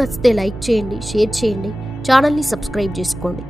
నచ్చితే లైక్ చేయండి, షేర్ చేయండి, ఛానల్ని సబ్స్క్రైబ్ చేసుకోండి.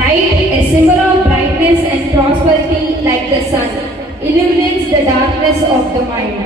Light, a symbol of brightness and prosperity like the sun, illuminates the darkness of the mind.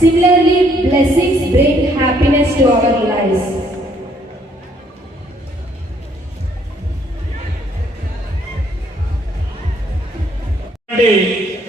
Similarly, blessings bring happiness to our lives.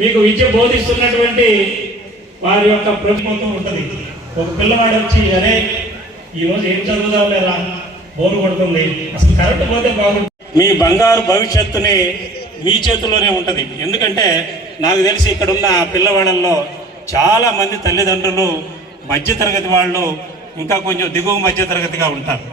మీకు విద్య బోధిస్తున్నటువంటి వారి యొక్క ప్రభుత్వం ఉంటుంది. ఒక పిల్లవాడు వచ్చి అరే ఈరోజు ఏం చదువుదాం లేదా బోరు కొడుతుంది, అసలు కరెక్ట్ పోతే బాగుంటుంది. మీ బంగారు భవిష్యత్తుని మీ చేతిలోనే ఉంటుంది. ఎందుకంటే నాకు తెలిసి ఇక్కడున్న పిల్లవాళ్ళల్లో చాలామంది తల్లిదండ్రులు మధ్యతరగతి వాళ్ళు, ఇంకా కొంచెం దిగువ మధ్యతరగతిగా ఉంటారు.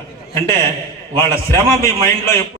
అంటే వాళ్ళ శ్రమ మీ మైండ్లో ఎప్పుడు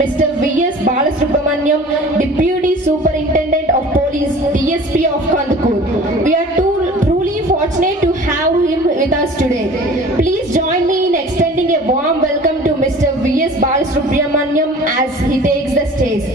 Mr. V.S. Balasubramaniam, Deputy Superintendent of Police, DSP of Kandakur. We are truly fortunate to have him with us today. Please join me in extending a warm welcome to Mr. V.S. Balasubramaniam as he takes the stage.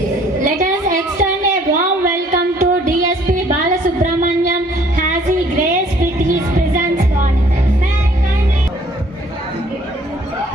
Let us extend a warm welcome to DSP Balasubramaniam as he graced with his presence morning.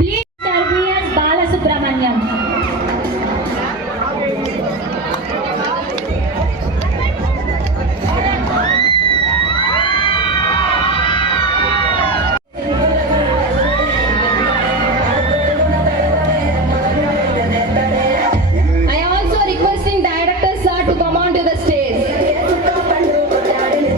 Please, Mr. V.S. Balasubramaniam.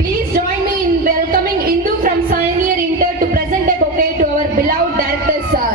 Please join me in welcoming Indu from Pioneer Inter to present a bouquet to our beloved director sir.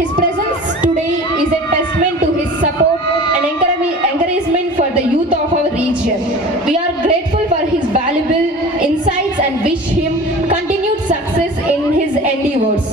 His presence today is a testament to his support and encouragement for the youth of our region. We are grateful for his valuable insights and wish him continued success in his endeavors.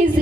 His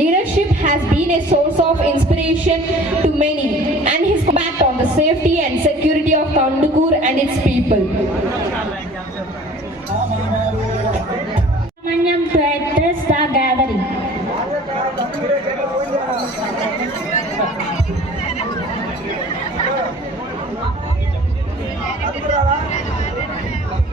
leadership has been a source of inspiration to many, and his impact on the safety and security of Kandakur and its people. To address the gathering.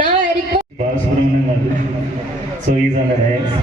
Now I request so he is on the rise,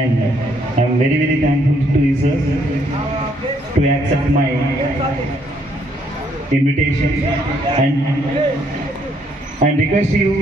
and I am very thankful to you sir to accept my invitation, and request you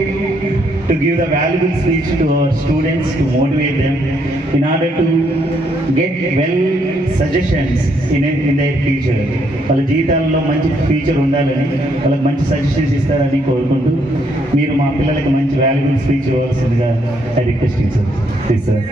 to give the valuable speech to our students to motivate them in order to get well suggestions in their future. వాళ్ళ జీవితాల్లో మంచి future ఉండాలని, వాళ్ళకి మంచి suggestions ఇస్తారని కోరుకుంటూ మీరు మా పిల్లలకి మంచి వాల్యుబుల్ స్పీచ్ ఇవ్వాల్సిందిగా I request you sir. Please sir.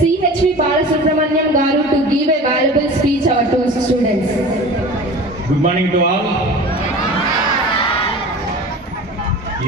CHV Balasubramaniam garu to give a valuable speech to our students. Good morning to all.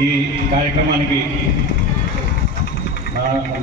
ఈ కార్యక్రమానికి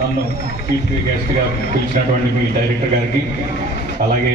నన్ను చీఫ్ గెస్ట్గా పిలిచినటువంటి మీ డైరెక్టర్ గారికి, అలాగే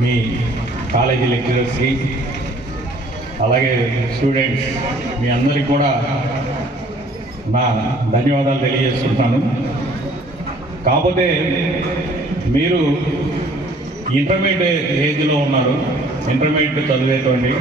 మీ కాలేజీ లెక్చరర్స్కి, అలాగే స్టూడెంట్స్ మీ అందరికీ కూడా నా ధన్యవాదాలు తెలియజేస్తున్నాను. కాకపోతే మీరు ఇంటర్మీడియట్ ఏజ్లో ఉన్నారు, ఇంటర్మీడియట్ చదివేటువంటి.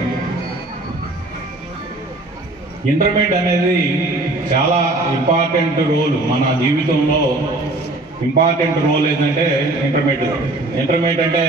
ఇంటర్మీడియట్ అనేది చాలా ఇంపార్టెంట్ రోల్ మన జీవితంలో. ఇంపార్టెంట్ రోల్ ఏంటంటే ఇంటర్మీడియట్ అంటే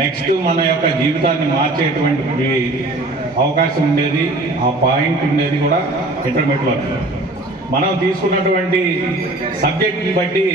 నెక్స్ట్ మన యొక్క జీవితాన్ని మార్చేటువంటి అవకాశం ఉండేది, ఆ పాయింట్ ఉండేది కూడా ఇంటర్మీడియట్లో. మనం తీసుకున్నటువంటి సబ్జెక్ట్ని బట్టి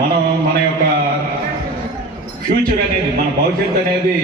మన యొక్క ఫ్యూచర్ అనేది, మన భవిష్యత్తు అనేది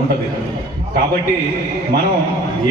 ఉంటుంది. కాబట్టి మనం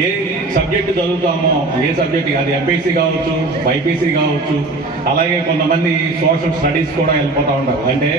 ఏ సబ్జెక్టు చదువుతామో, ఏ సబ్జెక్ట్, అది ఎంపీసీ కావచ్చు, బైపీసీ కావచ్చు, అలాగే కొంతమంది సోషల్ స్టడీస్ కూడా వెళ్ళిపోతూ ఉంటారు. అంటే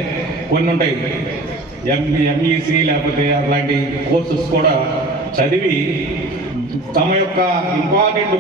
కొన్ని ఉంటాయి ఎంఈసీ లేకపోతే అలాంటి కోర్సెస్ కూడా చదివి తమ యొక్క ఇంపార్టెంట్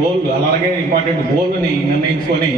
రోల్ అలాగే ఇంపార్టెంట్ గోల్ని నిర్ణయించుకొని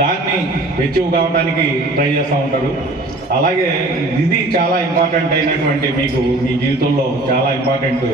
దాన్ని అచీవ్ కావడానికి ట్రై చేస్తూ ఉంటారు. అలాగే ఇది చాలా ఇంపార్టెంట్ అయినటువంటి, మీకు మీ జీవితంలో చాలా ఇంపార్టెంట్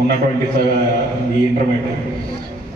ఉన్నటువంటి ఈ ఇంటర్మీడియట్.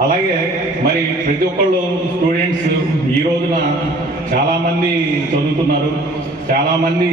అలాగే మరి ప్రతి ఒక్కళ్ళు స్టూడెంట్స్ ఈ రోజున చాలామంది చదువుతున్నారు, చాలామంది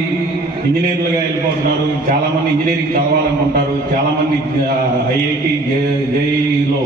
ఇంజనీర్లుగా వెళ్ళిపోతున్నారు, చాలామంది ఇంజనీరింగ్ చదవాలనుకుంటారు, చాలామంది ఐఐటి జేఈలో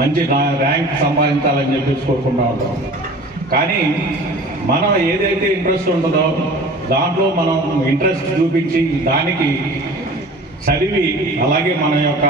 మంచి ర్యాంక్ సంపాదించాలని చెప్పేసి కోరుకుంటూ ఉంటాం. కానీ మనం ఏదైతే ఇంట్రెస్ట్ ఉంటుందో దాంట్లో మనం ఇంట్రెస్ట్ చూపించి దానికి చదివి, అలాగే మన యొక్క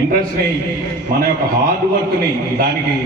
ఇంట్రెస్ట్ని, మన యొక్క హార్డ్ వర్క్ని దానికి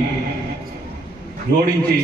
జోడించి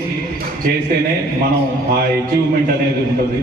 చేస్తేనే మనం ఆ అచీవ్మెంట్ అనేది ఉంటుంది.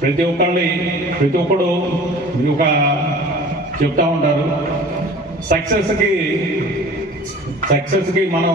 ప్రతి ఒక్కడు ఒక చెప్తా ఉంటారు, సక్సెస్కి మనం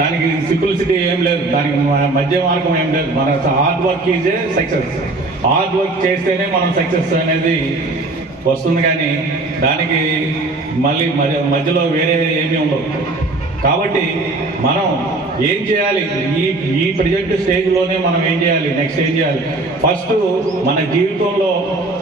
దానికి సింప్లిసిటీ ఏం లేదు, దానికి మధ్య మార్గం ఏం లేదు. మన hard work is a success. Hard work చేస్తేనే మనం సక్సెస్ అనేది వస్తుంది, కానీ దానికి మళ్ళీ మధ్యలో వేరే ఏమీ ఉండదు. కాబట్టి మనం ఏం చేయాలి, ఈ ప్రజెంట్ స్టేజ్లోనే మనం ఏం చేయాలి, నెక్స్ట్ ఏం చేయాలి? ఫస్ట్ మన జీవితంలో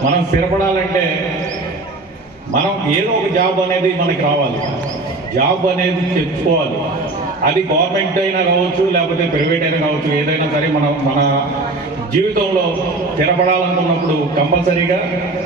మనం స్థిరపడాలంటే మనం ఏదో ఒక జాబ్ అనేది మనకి రావాలి, జాబ్ అనేది తెచ్చుకోవాలి. అది గవర్నమెంట్ అయినా కావచ్చు, లేకపోతే ప్రైవేట్ అయినా కావచ్చు, ఏదైనా సరే మన జీవితంలో స్థిరపడాలనుకున్నప్పుడు కంపల్సరీగా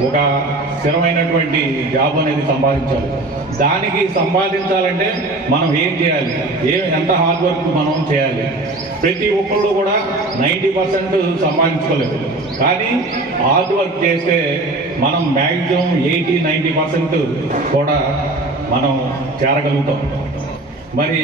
ఒక స్థిరమైనటువంటి జాబ్ అనేది సంపాదించాలి. దానికి సంపాదించాలంటే మనం ఏం చేయాలి, ఎంత హార్డ్ వర్క్ మనం చేయాలి. ప్రతి ఒక్కళ్ళు కూడా 90% సంపాదించుకోలేదు, కానీ హార్డ్ వర్క్ చేస్తే మనం మ్యాక్సిమం 80-90% కూడా మనం చేరగలుగుతాం. మరి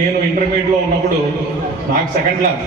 నేను ఇంటర్మీడియట్లో ఉన్నప్పుడు నాకు సెకండ్ క్లాస్,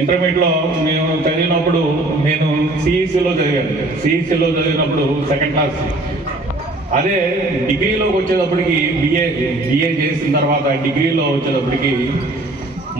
ఇంటర్మీడియట్లో నేను చదివినప్పుడు నేను సిఈసీలో చదివినప్పుడు సెకండ్ క్లాస్. అదే డిగ్రీలోకి వచ్చేటప్పటికి బిఏ చేసిన తర్వాత డిగ్రీలో వచ్చేటప్పటికి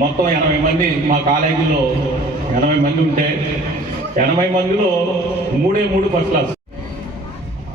మొత్తం 80 మంది మా కాలేజీలో 80 మంది ఉంటే 80 మందిలో 3 ఫస్ట్ క్లాస్.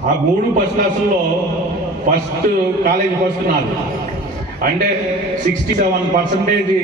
ఆ 3 ఫస్ట్ క్లాసుల్లో కాలేజీ ఫస్ట్ నాది. అంటే 67%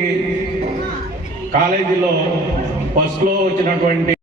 కాలేజీలో ఫస్ట్లో వచ్చినటువంటి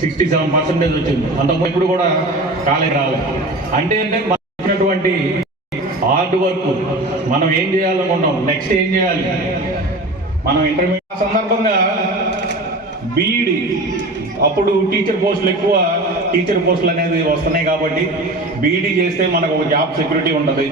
67% వచ్చింది. అంతకుముందు కూడా కాలేజీ రాలేదు. అంటే మనం వచ్చినటువంటి హార్డ్ వర్క్, మనం ఏం చేయాలనుకున్నాం, నెక్స్ట్ ఏం చేయాలి, మనం ఇంటర్మీడియట్ సందర్భంగా బీఈడి, అప్పుడు టీచర్ పోస్టులు అనేది వస్తున్నాయి. కాబట్టి బీఈడి చేస్తే మనకు ఒక జాబ్ సెక్యూరిటీ ఉంటుంది,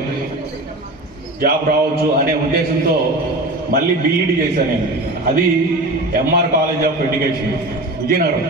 జాబ్ రావచ్చు అనే ఉద్దేశంతో మళ్ళీ బీఈడి చేశాను నేను. అది MR college of education Vizianagaram.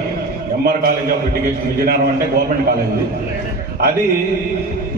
MR college of education Vizianagaram అంటే గవర్నమెంట్ కాలేజ్. అది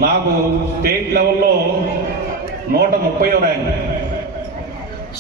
నాకు స్టేట్ లెవెల్లో 130వ ర్యాంక్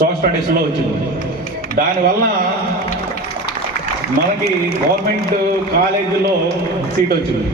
సోషల్ స్టడీస్లో వచ్చింది. దానివల్ల మనకి గవర్నమెంట్ కాలేజీలో సీట్ వచ్చింది.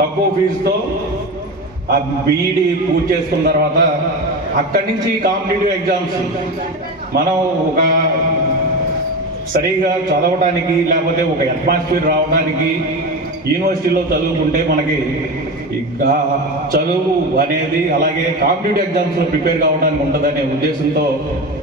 తక్కువ ఫీజుతో ఆ బీఈడి పూర్తి చేసుకున్న తర్వాత అక్కడి నుంచి కాంపిటేటివ్ ఎగ్జామ్స్ మనం ఒక సరిగా చదవడానికి, లేకపోతే ఒక అట్మాస్ఫియర్ రావడానికి యూనివర్సిటీలో చదువుకుంటే మనకి చదువు అనేది, అలాగే కాంపిటేటివ్ ఎగ్జామ్స్లో ప్రిపేర్ కావడానికి ఉంటుందనే ఉద్దేశంతో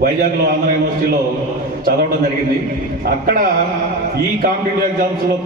వైజాగ్లో ఆంధ్ర యూనివర్సిటీలో చదవడం జరిగింది. అక్కడ ఈ కాంపిటేటివ్ ఎగ్జామ్స్లో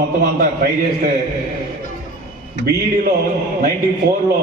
మొత్తం అంతా ట్రై చేస్తే బీఈడీలో 94లో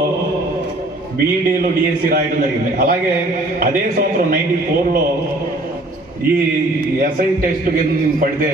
బీఈడీలో డిఎస్సి రాయడం జరిగింది. అలాగే అదే సంవత్సరం 94లో ఈ ఎస్ఐ టెస్ట్ పడితే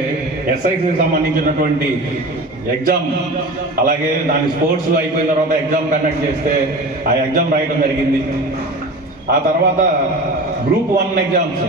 ఎస్ఐకి సంబంధించినటువంటి ఎగ్జామ్, అలాగే దాని స్పోర్ట్స్ అయిపోయిన తర్వాత ఎగ్జామ్ కండక్ట్ చేస్తే ఆ ఎగ్జామ్ రాయడం జరిగింది. ఆ తర్వాత గ్రూప్ 1 ఎగ్జామ్స్,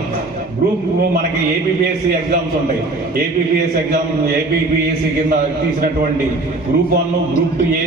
గ్రూప్ మనకి ఏపీపీఎస్సీ ఎగ్జామ్స్ ఉంటాయి. ఏపీపీఎస్సీ ఎగ్జామ్, ఏపీపీఎస్సీ కింద తీసినటువంటి గ్రూప్ 1, గ్రూప్ 2A,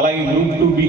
అలాగే గ్రూప్ 2B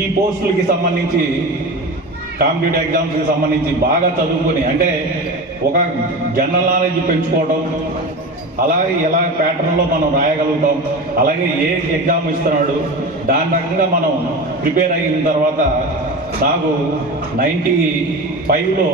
ఈ పోస్టులకి సంబంధించి కాంపిటేటివ్ ఎగ్జామ్స్కి సంబంధించి బాగా చదువుకొని, అంటే ఒక జనరల్ నాలెడ్జ్ పెంచుకోవడం, అలాగే ఎలా ప్యాటర్న్లో మనం రాయగలుగుతాం, అలాగే ఏ ఎగ్జామ్ ఇస్తున్నాడు దాని రకంగా మనం ప్రిపేర్ అయిన తర్వాత నాకు 95లో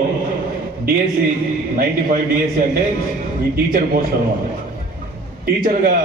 డిఎస్సి, 95 డిఎస్సి అంటే ఈ టీచర్ పోస్ట్ అనమాట. టీచర్గా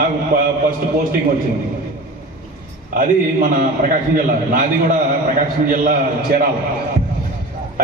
నాకు ఫస్ట్ పోస్టింగ్ వచ్చింది. అది మన ప్రకాశం జిల్లా, నాది కూడా ప్రకాశం జిల్లా చీరాల.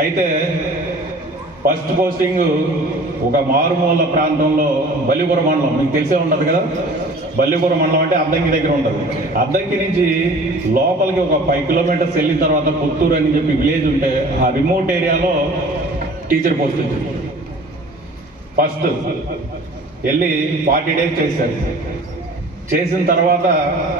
అయితే ఫస్ట్ పోస్టింగ్ ఒక మారుమూల ప్రాంతంలో బల్లిపురం మండలం, మీకు తెలిసే ఉండదు కదా. బల్లిపురం మండలం అంటే అద్దంకి దగ్గర ఉంటుంది. అద్దంకి నుంచి లోపలికి ఒక 5 కిలోమీటర్స్ వెళ్ళిన తర్వాత పుత్తూరు అని చెప్పి విలేజ్ ఉంటే ఆ రిమోట్ ఏరియాలో టీచర్ పోస్ట్ వచ్చింది. ఫస్ట్ వెళ్ళి 40 డేస్ చేశారు. చేసిన తర్వాత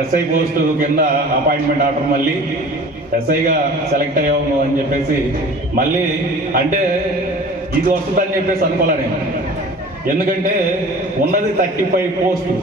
ఎస్ఐ పోస్టు కింద అపాయింట్మెంట్ ఆర్డర్, మళ్ళీ ఎస్ఐగా సెలెక్ట్ అయ్యాము అని చెప్పేసి మళ్ళీ, అంటే ఇది వస్తుందని చెప్పేసి అనుకోలే నేను. ఎందుకంటే ఉన్నది 35 పోస్టులు.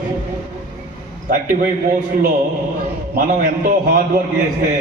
35 పోస్టుల్లో మనం ఎంతో హార్డ్ వర్క్ చేస్తే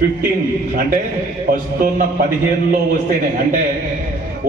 15, అంటే ఫస్ట్ ఉన్న 15లో వస్తేనే, అంటే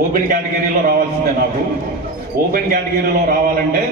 ఓపెన్ కేటగిరీలో రావాల్సిందే. నాకు ఓపెన్ కేటగిరీలో రావాలంటే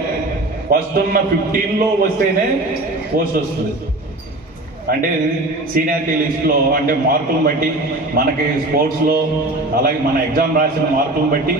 ఫస్ట్ ఉన్న 15లో వస్తేనే పోస్ట్ వస్తుంది. అంటే సీనియారిటీ లిస్టులో, అంటే మార్కులను బట్టి మనకి స్పోర్ట్స్లో, అలాగే మన ఎగ్జామ్ రాసిన మార్కులను బట్టి,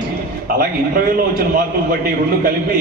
అలాగే ఇంటర్వ్యూలో వచ్చిన మార్కులను బట్టి రెండు కలిపి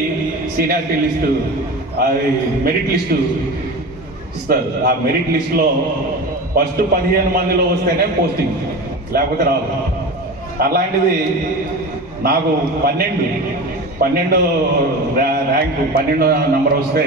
సీనియారిటీ లిస్టు, అది మెరిట్ లిస్టు ఇస్తారు. ఆ మెరిట్ లిస్టులో ఫస్ట్ 15 మందిలో వస్తేనే పోస్టింగ్, లేకపోతే రాదు. అలాంటిది నాకు 12 ర్యాంకు, 12 నెంబర్ వస్తే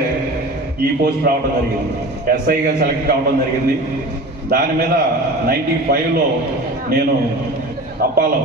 ఈ పోస్ట్ రావడం జరిగింది. ఎస్ఐగా సెలెక్ట్ కావడం జరిగింది. దాని మీద 95లో నేను అప్పాలో,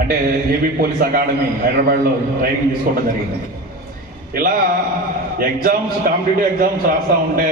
అంటే ఏపీ పోలీస్ అకాడమీ హైదరాబాద్లో ట్రైనింగ్ తీసుకోవడం జరిగింది. ఇలా ఎగ్జామ్స్, కాంపిటేటివ్ ఎగ్జామ్స్ రాస్తూ ఉంటే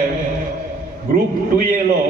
గ్రూప్ 2Aలో,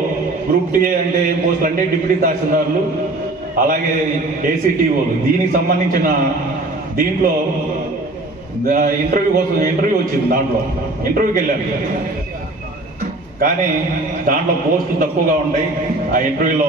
గ్రూప్ 2A అంటే ఏం పోస్టులు అంటే డిప్యూటీ తహసీల్దార్లు, అలాగే ఏసీటీఓలు. దీనికి సంబంధించిన దీంట్లో ఇంటర్వ్యూ కోసం ఇంటర్వ్యూ వచ్చింది. దాంట్లో ఇంటర్వ్యూకి వెళ్ళాను, కానీ దాంట్లో పోస్టులు తక్కువగా ఉంటాయి. ఆ ఇంటర్వ్యూలో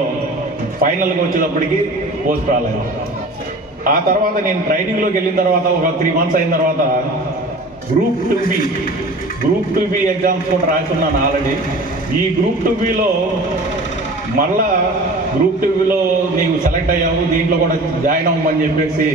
ఫైనల్గా వచ్చేటప్పటికి పోస్ట్ రాలేదు. ఆ తర్వాత నేను ట్రైనింగ్లోకి వెళ్ళిన తర్వాత ఒక 3 మంత్స్ అయిన తర్వాత గ్రూప్ 2B ఎగ్జామ్స్ కూడా రాస్తున్నాను ఆల్రెడీ. ఈ గ్రూప్ 2Bలో మళ్ళా గ్రూప్ 2Bలో నీవు సెలెక్ట్ అయ్యావు, దీంట్లో కూడా జాయిన్ అవ్వమని చెప్పేసి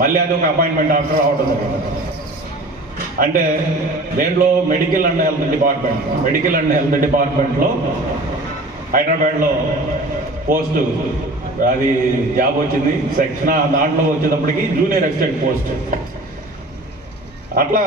మళ్ళీ అది ఒక అపాయింట్మెంట్ ఆర్డర్ రావడం జరిగింది. అంటే దేంట్లో మెడికల్ అండ్ హెల్త్ డిపార్ట్మెంట్లో హైదరాబాద్లో పోస్టు, అది జాబ్ వచ్చింది సెక్షన్. దాంట్లో వచ్చేటప్పటికి జూనియర్ అసిస్టెంట్ పోస్ట్. అట్లా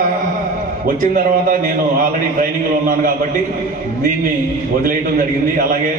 వచ్చిన తర్వాత నేను ఆల్రెడీ ట్రైనింగ్లో ఉన్నాను కాబట్టి దీన్ని వదిలేయడం జరిగింది. అలాగే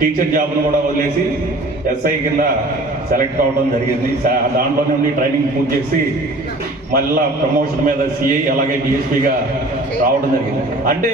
టీచర్ జాబ్ను కూడా వదిలేసి ఎస్ఐ కింద సెలెక్ట్ కావడం జరిగింది. దాంట్లోనే ఉండి ట్రైనింగ్ పూర్తి చేసి మళ్ళీ ప్రమోషన్ మీద సిఐ, అలాగే డిఎస్పీగా రావడం జరిగింది. అంటే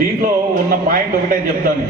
దీంట్లో ఉన్న పాయింట్ ఒకటే చెప్తాను,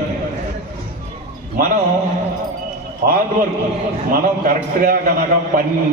మనం హార్డ్ వర్క్, మనం కరెక్ట్గా కనుక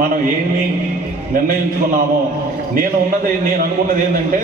మనం ఏమి నిర్ణయించుకున్నామో, నేను అనుకున్నది ఏంటంటే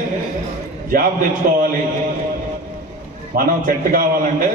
జాబ్ తెచ్చుకోవాలి, మనం సెట్ కావాలంటే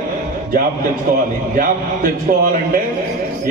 జాబ్ తెచ్చుకోవాలి, జాబ్ తెచ్చుకోవాలంటే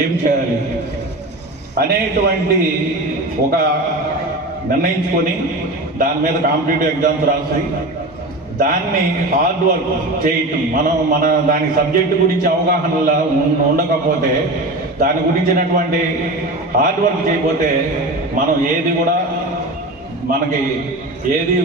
ఏం చేయాలి అనేటువంటి ఒక నిర్ణయించుకొని దాని మీద కాంపిటేటివ్ ఎగ్జామ్స్ రాసి దాన్ని హార్డ్ వర్క్ చేయటం, మన దాని సబ్జెక్టు గురించి అవగాహన ఉండకపోతే, దాని గురించినటువంటి హార్డ్ వర్క్ చేయకపోతే మనం ఏది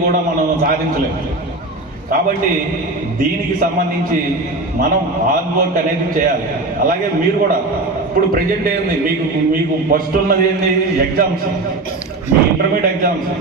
కూడా మనం సాధించలేము. కాబట్టి దీనికి సంబంధించి మనం హార్డ్ వర్క్ అనేది చేయాలి. అలాగే మీరు కూడా ఇప్పుడు ప్రజెంట్ ఏంది, మీకు ఫస్ట్ ఉన్నది ఏంటి, ఎగ్జామ్స్, మీ ఇంటర్మీడియట్ ఎగ్జామ్స్.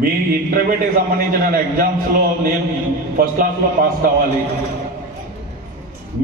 మీ ఇంటర్మీడియట్కి సంబంధించిన ఎగ్జామ్స్లో నేను ఫస్ట్ క్లాస్లో పాస్ కావాలి,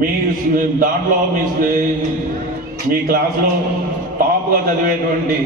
మీ దాంట్లో మీ క్లాస్లో టాప్గా చదివేటువంటి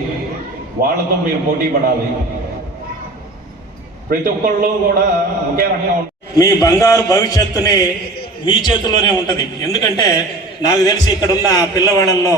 వాళ్ళతో మీరు పోటీ పడాలి. ప్రతి ఒక్కళ్ళు కూడా ఒకే రకంగా ఉంటుంది. మీ బంగారు భవిష్యత్తుని మీ చేతుల్లోనే ఉంటుంది. ఎందుకంటే నాకు తెలిసి ఇక్కడున్న పిల్లవాళ్ళల్లో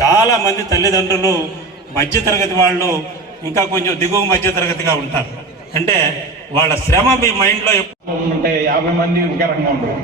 చాలా మంది తల్లిదండ్రులు మధ్యతరగతి వాళ్ళు, ఇంకా కొంచెం దిగువ మధ్యతరగతిగా ఉంటారు. అంటే వాళ్ళ శ్రమ మీ మైండ్లో ఉంటే 50 మంది ఒకే రకంగా ఉంటారు.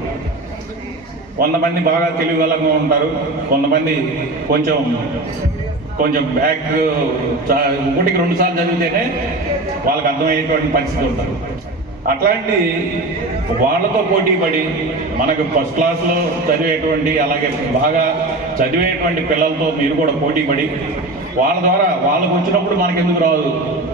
100 మంది బాగా తెలివిగలంగా ఉంటారు, కొంతమంది కొంచెం బ్యాక్ 1కి 2 సార్లు చదివితేనే వాళ్ళకి అర్థమయ్యేటువంటి పరిస్థితి ఉంటారు. అట్లాంటి వాళ్ళతో పోటీ పడి మనకు ఫస్ట్ క్లాస్లో చదివేటువంటి, అలాగే బాగా చదివేటువంటి పిల్లలతో మీరు కూడా పోటీ పడి వాళ్ళ ద్వారా వాళ్ళకు వచ్చినప్పుడు మనకు ఎందుకు రాదు,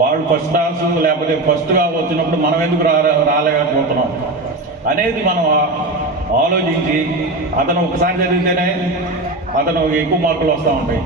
వాళ్ళు ఫస్ట్ క్లాసు లేకపోతే ఫస్ట్గా వచ్చినప్పుడు మనం ఎందుకు రాలేకపోతున్నాం అనేది మనం ఆలోచించి, అతను ఒకసారి చదివితేనే అతను ఎక్కువ మార్కులు వస్తూ ఉంటాయి.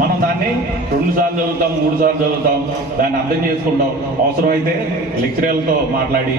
మనం దాన్ని 2 సార్లు చదువుతాం, 3 సార్లు చదువుతాం, దాన్ని అర్థం చేసుకుంటాం. అవసరమైతే లెక్చరర్లతో మాట్లాడి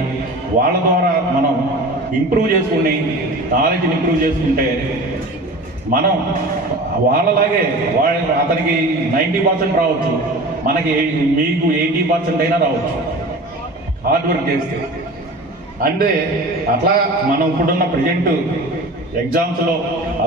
వాళ్ళ ద్వారా మనం ఇంప్రూవ్ చేసుకుని నాలెడ్జ్ని ఇంప్రూవ్ చేసుకుంటే మనం వాళ్ళలాగే అతనికి 90% రావచ్చు, మీకు 80% అయినా రావచ్చు హార్డ్ వర్క్ చేస్తే. అంటే అట్లా మనం ఇప్పుడున్న ప్రజెంట్ ఎగ్జామ్స్లో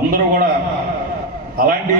అందరూ కూడా అలాంటి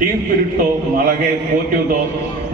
టీమ్ స్పిరిట్తో, అలాగే స్పోర్టివ్తో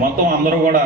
మొత్తం అందరూ కూడా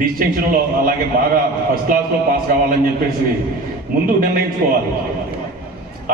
డిస్టింక్షన్లో, అలాగే బాగా ఫస్ట్ క్లాస్లో పాస్ కావాలని చెప్పేసి ముందు నిర్ణయించుకోవాలి.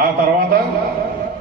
ఆ తర్వాత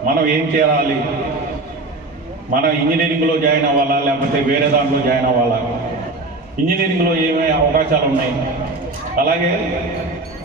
మనం ఏం చేయాలి, మనం ఇంజనీరింగ్లో జాయిన్ అవ్వాలా లేకపోతే వేరే దాంట్లో జాయిన్ అవ్వాలా, ఇంజనీరింగ్లో ఏమేమి అవకాశాలు ఉన్నాయి, అలాగే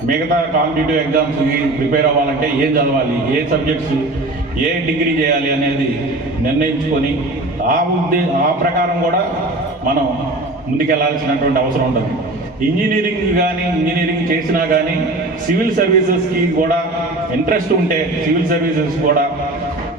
మిగతా కాంపిటేటివ్ ఎగ్జామ్స్కి ప్రిపేర్ అవ్వాలంటే ఏం చదవాలి, ఏ సబ్జెక్ట్స్, ఏ డిగ్రీ చేయాలి అనేది నిర్ణయించుకొని ఆ ప్రకారం కూడా మనం ముందుకెళ్లాల్సినటువంటి అవసరం ఉంటుంది. ఇంజనీరింగ్ చేసినా కానీ సివిల్ సర్వీసెస్కి కూడా ఇంట్రెస్ట్ ఉంటే సివిల్ సర్వీసెస్ కూడా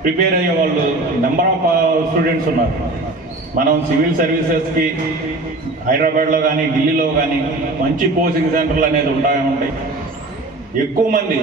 ప్రిపేర్ అయ్యే వాళ్ళు నెంబర్ ఆఫ్ స్టూడెంట్స్ ఉన్నారు. మనం సివిల్ సర్వీసెస్కి హైదరాబాద్లో కానీ ఢిల్లీలో కానీ మంచి కోచింగ్ సెంటర్లు అనేది ఉంటాయి. ఎక్కువ మంది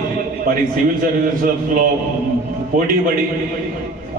మరి సివిల్ సర్వీసెస్లో పోటీ పడి,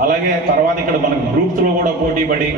అలాగే తర్వాత ఇక్కడ మనకు గ్రూప్స్లో కూడా పోటీ పడి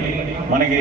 మనకి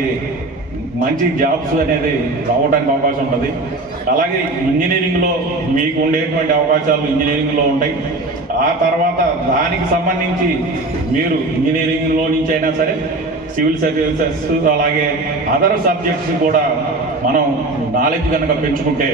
మంచి జాబ్స్ అనేది రావడానికి అవకాశం ఉంటుంది. అలాగే ఇంజనీరింగ్లో మీకు ఉండేటువంటి అవకాశాలు ఇంజనీరింగ్లో ఉంటాయి. ఆ తర్వాత దానికి సంబంధించి మీరు ఇంజనీరింగ్లో నుంచి అయినా సరే సివిల్ సర్వీసెస్, అలాగే అదర్ సబ్జెక్ట్స్ కూడా మనం నాలెడ్జ్ కనుక పెంచుకుంటే,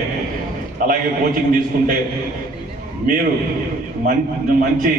అలాగే కోచింగ్ తీసుకుంటే మీరు మంచి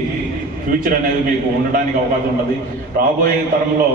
ఫ్యూచర్ అనేది మీకు ఉండడానికి అవకాశం ఉంటుంది. రాబోయే తరంలో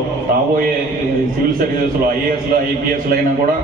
సివిల్ సర్వీసెస్లో ఐఏఎస్లు ఐపీఎస్లు అయినా కూడా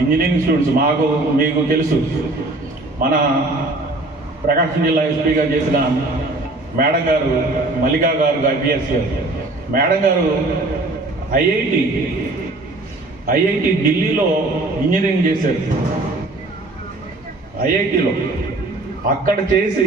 ఇంజనీరింగ్ స్టూడెంట్స్ మీకు తెలుసు, మన ప్రకాశం జిల్లా ఎస్పీగా చేసిన మేడం గారు మల్లికా గారు ఐపీఎస్ గారు, మేడం గారు ఐఐటి ఢిల్లీలో ఇంజనీరింగ్ చేశారు. ఐఐటిలో అక్కడ చేసి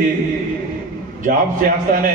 జాబ్ చేస్తానే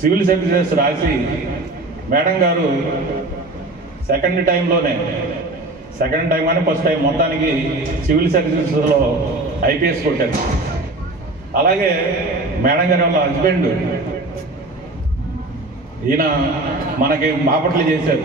సివిల్ సర్వీసెస్ రాసి మేడం గారు సెకండ్ టైం అని ఫస్ట్ టైం మొత్తానికి సివిల్ సర్వీసెస్లో ఐపీఎస్ కొట్టారు. అలాగే మేడం గారి వాళ్ళ హస్బెండ్ ఈయన మనకి బాపట్లు చేశారు,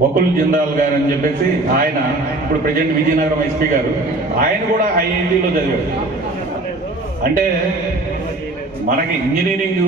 వకుల్ జిందాల్ గారు అని చెప్పేసి, ఆయన ఇప్పుడు ప్రజెంట్ విజయనగరం ఎస్పీ గారు, ఆయన కూడా ఐఐటీలో చదివారు. అంటే మనకి ఇంజనీరింగ్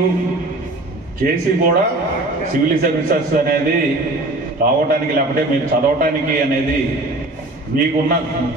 చేసి కూడా సివిల్ సర్వీసెస్ అనేది రావడానికి లేకపోతే మీరు చదవటానికి అనేది మీకున్న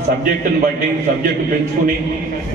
సబ్జెక్టుని బట్టి సబ్జెక్టు పెంచుకుని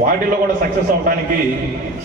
వాటిలో కూడా సక్సెస్ అవ్వడానికి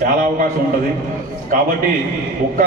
చాలా అవకాశం ఉంటుంది. కాబట్టి ఒక్క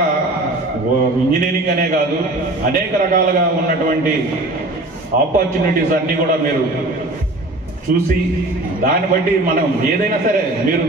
ఇంజనీరింగ్ అనే కాదు, అనేక రకాలుగా ఉన్నటువంటి ఆపర్చునిటీస్ అన్నీ కూడా మీరు చూసి దాన్ని బట్టి మనం ఏదైనా సరే మీరు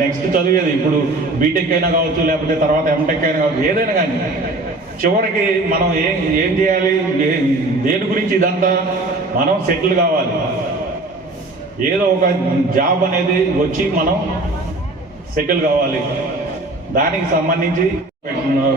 నెక్స్ట్ చదివేది ఇప్పుడు బీటెక్ అయినా కావచ్చు, లేకపోతే తర్వాత ఎంటెక్ అయినా కావచ్చు, ఏదైనా కానీ చివరికి మనం ఏం చేయాలి, దేని గురించి ఇదంతా మనం సెటిల్ కావాలి. ఏదో ఒక జాబ్ అనేది వచ్చి మనం సెటిల్ కావాలి. దానికి సంబంధించి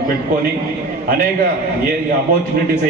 పెట్టుకొని అనేక ఆపర్చునిటీస్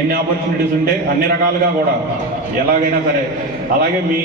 ఎన్ని ఆపర్చునిటీస్ ఉంటే అన్ని రకాలుగా కూడా ఎలాగైనా సరే, అలాగే మీ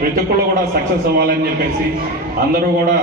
ప్రతి ఒక్కళ్ళు కూడా సక్సెస్ అవ్వాలని చెప్పేసి అందరూ కూడా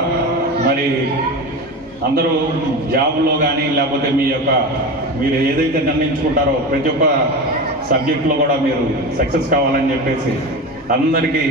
మరి అందరూ జాబ్లో కానీ లేకపోతే మీరు ఏదైతే నిర్ణయించుకుంటారో ప్రతి ఒక్క సబ్జెక్టులో కూడా మీరు సక్సెస్ కావాలని చెప్పేసి అందరికీ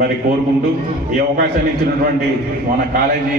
మరి కోరుకుంటూ ఈ అవకాశాన్ని ఇచ్చినటువంటి మన కాలేజీ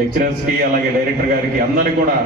లెక్చరర్స్కి అలాగే డైరెక్టర్ గారికి అందరికీ కూడా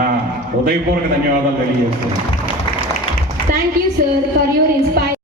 నా హృదయపూర్వక ధన్యవాదాలు తెలియజేస్తున్నాను. Thank you, sir, for your inspiring.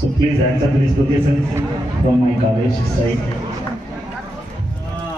So please accept this bouquet from my college side.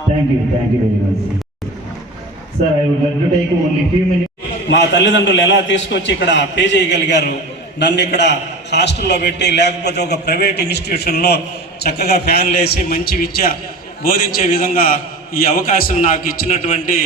Thank you very much. Sir, I would like to take only few minutes. మా తల్లిదండ్రులు ఎలా తీసుకొచ్చి ఇక్కడ పే చేయగలిగారు, నన్ను ఇక్కడ హాస్టల్లో పెట్టి లేకపోతే ఒక ప్రైవేట్ ఇన్స్టిట్యూషన్లో చక్కగా ఫ్యాన్లు వేసి మంచి విద్య బోధించే విధంగా ఈ అవకాశం నాకు ఇచ్చినటువంటి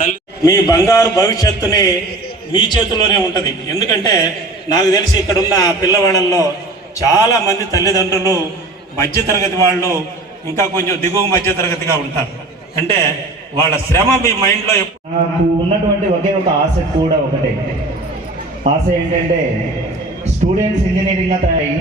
తల్లి, మీ బంగారు భవిష్యత్తుని మీ చేతుల్లోనే ఉంటుంది. ఎందుకంటే నాకు తెలిసి ఇక్కడున్న పిల్లవాళ్ళల్లో చాలామంది తల్లిదండ్రులు మధ్యతరగతి వాళ్ళు, ఇంకా కొంచెం దిగువ మధ్యతరగతిగా ఉంటారు. అంటే వాళ్ళ శ్రమ మీ మైండ్లో నాకు ఉన్నటువంటి ఒకే ఒక ఆశ కూడా ఒకటే. ఆశ ఏంటంటే స్టూడెంట్స్ ఇంజనీరింగ్ అయ్యి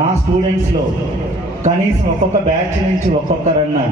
నా స్టూడెంట్స్లో కనీసం ఒక్కొక్క బ్యాచ్ నుంచి ఒక్కొక్కరన్నా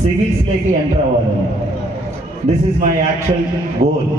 సివిల్స్లోకి ఎంటర్ అవ్వాలి. This is my actual goal.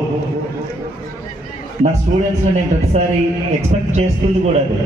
నా స్టూడెంట్స్లో నేను ప్రతిసారి ఎక్స్పెక్ట్ చేస్తుంది కూడా అది.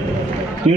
You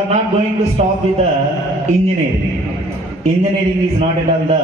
are not going to stop with the engineering. Engineering is not at all the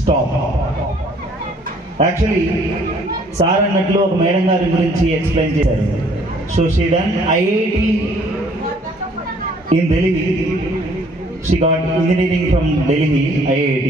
stop. Actually, sir అన్నట్లు ఒక మేడం గారి గురించి ఎక్స్ప్లెయిన్ చేశారు. So she done IIT in Delhi. She got engineering from Delhi IIT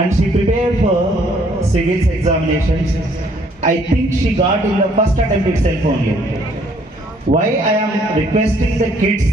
and she prepared for civils examinations. I think she got in the first attempt itself only. Why I am requesting the kids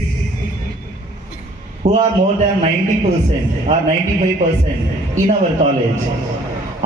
who are more than 90% or 95% in our college,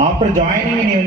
after joining in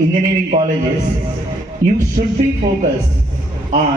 engineering colleges, you should be focused on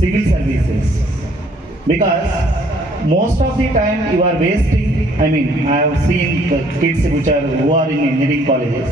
civil services, because most of the time you are wasting, I have seen the kids who are in engineering colleges,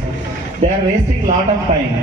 they are wasting lot of time.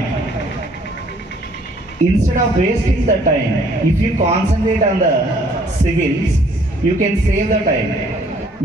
Instead of wasting the time, if you concentrate on the civils, you can save the time,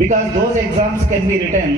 because those exams can be written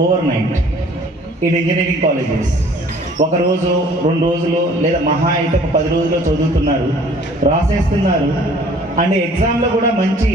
overnight in engineering colleges. ఒక రోజు 2 రోజులు లేదా మహా అయితే ఒక 10 రోజుల్లో చదువుతున్నారు, రాసేస్తున్నారు, and ఎగ్జామ్లో కూడా మంచి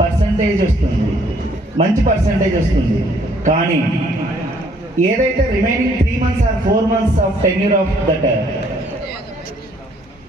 పర్సంటేజ్ వస్తుంది. కానీ ఏదైతే remaining 3 months or 4 months of tenure of that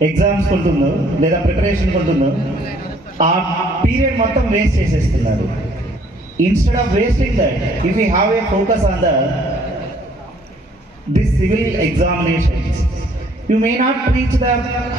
exams ఉంటుందో లేదా ప్రిపరేషన్ ఉంటుందో, ఆ పీరియడ్ మొత్తం వేస్ట్ చేసేస్తున్నారు. Instead of wasting that, if you have a focus on this civil examinations, you may not reach the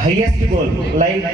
highest goal like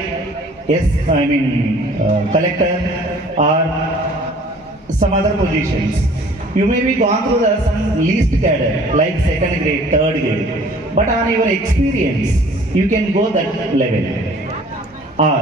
collector or some other positions. You may be gone through some least cadre like 2nd grade, 3rd grade, but on your experience you can go that level. Or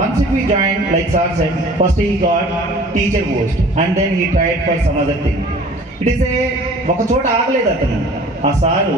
once if we joined, like sir said, first he got teacher post and then he tried for some other thing. It is ఒక చోట ఆగలేదు అతను. ఆ sir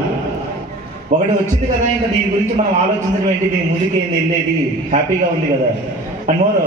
ఒకటి వచ్చింది కదా, ఇంకా దీని గురించి మనం ఆలోచించడం ఏంటి, దీని ముందుకు ఏంది వెళ్ళేది, హ్యాపీగా ఉంది కదా అండ్ మోర్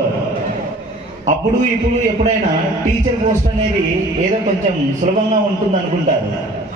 అప్పుడు ఇప్పుడు ఎప్పుడైనా టీచర్ పోస్ట్ అనేది ఏదో కొంచెం సులభంగా ఉంటుంది అనుకుంటారు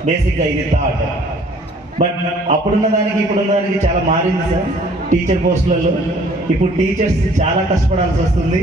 బేసిక్గా, ఇది థాట్. బట్ అప్పుడున్న దానికి ఇప్పుడున్న దానికి చాలా మారింది సార్ టీచర్ పోస్టులలో. ఇప్పుడు టీచర్స్ చాలా కష్టపడాల్సి వస్తుంది.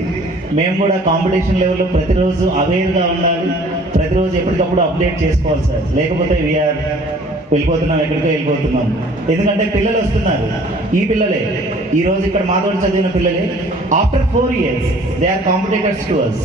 మేము కూడా కాంపిటీషన్ లెవెల్లో ప్రతిరోజు అవేర్గా ఉండాలి, ప్రతిరోజు ఎప్పటికప్పుడు అప్డేట్ చేసుకోవాలి సార్. లేకపోతే వీఆర్ ఎక్కడికో వెళ్ళిపోతున్నాం. ఎందుకంటే పిల్లలు వస్తున్నారు, ఈ పిల్లలే ఈరోజు ఇక్కడ మాతో చదివిన పిల్లలే after 4 years they are competitors to us.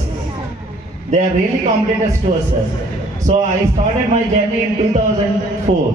They are really competitors to us sir. So I started my journey in 2004.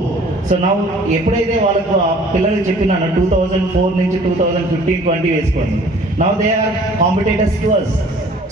సో నా ఎప్పుడైతే వాళ్ళకు ఆ పిల్లలకు చెప్పినాను 2004 నుంచి 2015-20 వేసుకోండి, now they are competitors to us.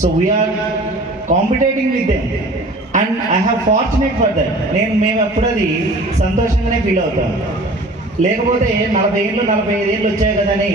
So we are competing with them and I have fortunate for that. మేము ఎప్పుడు అది సంతోషంగానే ఫీల్ అవుతాం. లేకపోతే 40 ఏళ్ళు 45 ఏళ్ళు వచ్చాయి కదని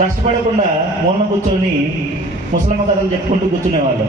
కష్టపడకుండా మూలన కూర్చొని ముసలమ్మ కథలు చెప్పుకుంటూ కూర్చునేవాళ్ళు,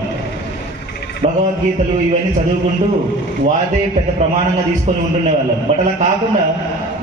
భగవద్గీతలు ఇవన్నీ చదువుకుంటూ వాదే పెద్ద ప్రమాణంగా తీసుకొని ఉంటుండేవాళ్ళం. బట్ అలా కాకుండా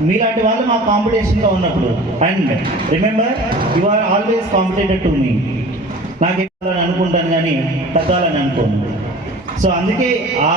మీలాంటి వాళ్ళు మా కాంపిటీషన్గా ఉన్నప్పుడు, and remember you are always competed to me. నాకు ఎక్కాలని అనుకుంటాను కానీ తగ్గాలని అనుకోను. సో అందుకే ఆ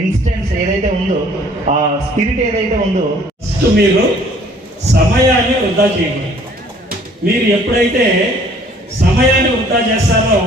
ఇన్స్టెన్స్ ఏదైతే ఉందో, ఆ స్పిరిట్ ఏదైతే ఉందో, ఫస్ట్ మీరు సమయాన్ని వృధా చేయండి. మీరు ఎప్పుడైతే సమయాన్ని వృధా చేస్తారో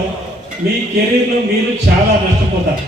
మీ కెరీర్లో మీరు చాలా నష్టపోతారు.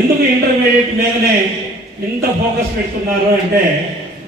ఎందుకు ఇంటర్మీడియట్ మీదనే ఇంత ఫోకస్ పెడుతున్నారు అంటే,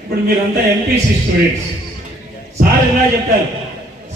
ఇప్పుడు మీరంతా ఎంపీసీ స్టూడెంట్స్. సార్ ఇలా చెప్పారు,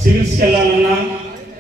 సివిల్స్కి వెళ్ళాలన్నా,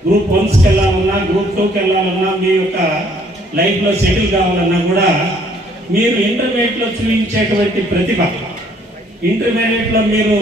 గ్రూప్ 1కి వెళ్ళాలన్నా, గ్రూప్ 2కి వెళ్ళాలన్నా, మీ యొక్క లైఫ్లో సెటిల్ కావాలన్నా కూడా మీరు ఇంటర్మీడియట్లో చూపించేటువంటి ప్రతిభ, ఇంటర్మీడియట్లో మీరు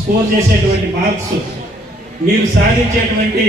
స్కోర్ చేసేటువంటి మార్క్స్, మీరు సాధించేటువంటి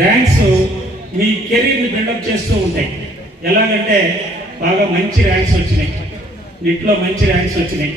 ర్యాంక్స్ మీ కెరీర్ని బిల్డప్ చేస్తూ ఉంటాయి. ఎలాగంటే బాగా మంచి ర్యాంక్స్ వచ్చినాయి, నీట్లో మంచి ర్యాంక్స్ వచ్చినాయి,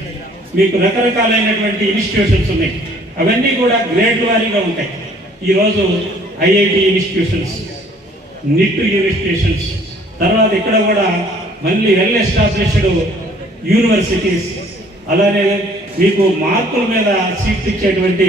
మీకు రకరకాలైనటువంటి ఇన్స్టిట్యూషన్స్ ఉన్నాయి, అవన్నీ కూడా గ్రేడ్ వారీగా ఉంటాయి. ఈరోజు ఐఐటి ఇన్స్టిట్యూషన్స్, నిట్ ఇన్స్టిట్యూషన్స్, తర్వాత ఇక్కడ కూడా మళ్ళీ వెల్ ఎస్టాబ్లిష్డ్ యూనివర్సిటీస్, అలానే మీకు మార్కుల మీద సీట్లు ఇచ్చేటువంటి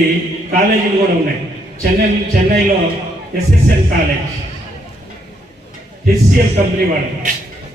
కాలేజీలు కూడా ఉన్నాయి. చెన్నైలో ఎస్ఎస్ఎన్ కాలేజ్, హెచ్సిఎల్ కంపెనీ వాళ్ళు,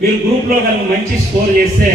మీరు గ్రూప్లో కనుక మంచి స్కోర్ చేస్తే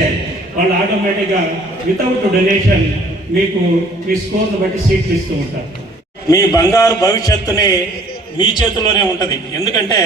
వాళ్ళు ఆటోమేటిక్గా వితౌట్ డొనేషన్ మీకు మీ స్కోర్ను బట్టి సీట్లు ఇస్తూ ఉంటారు. మీ బంగారు భవిష్యత్తుని మీ చేతిలోనే ఉంటుంది. ఎందుకంటే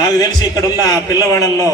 నాకు తెలిసి ఇక్కడున్న పిల్లవాళ్ళల్లో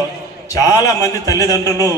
చాలా మంది తల్లిదండ్రులు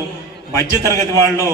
మధ్యతరగతి వాళ్ళు,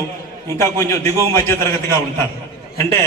ఇంకా కొంచెం దిగువ మధ్యతరగతిగా ఉంటారు. అంటే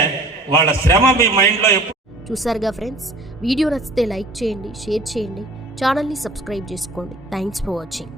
వాళ్ళ శ్రమ మీ మైండ్లో ఎప్పుడు. చూసారుగా ఫ్రెండ్స్, వీడియో నచ్చితే లైక్ చేయండి, షేర్ చేయండి, ఛానల్ని సబ్స్క్రైబ్ చేసుకోండి. Thanks for watching.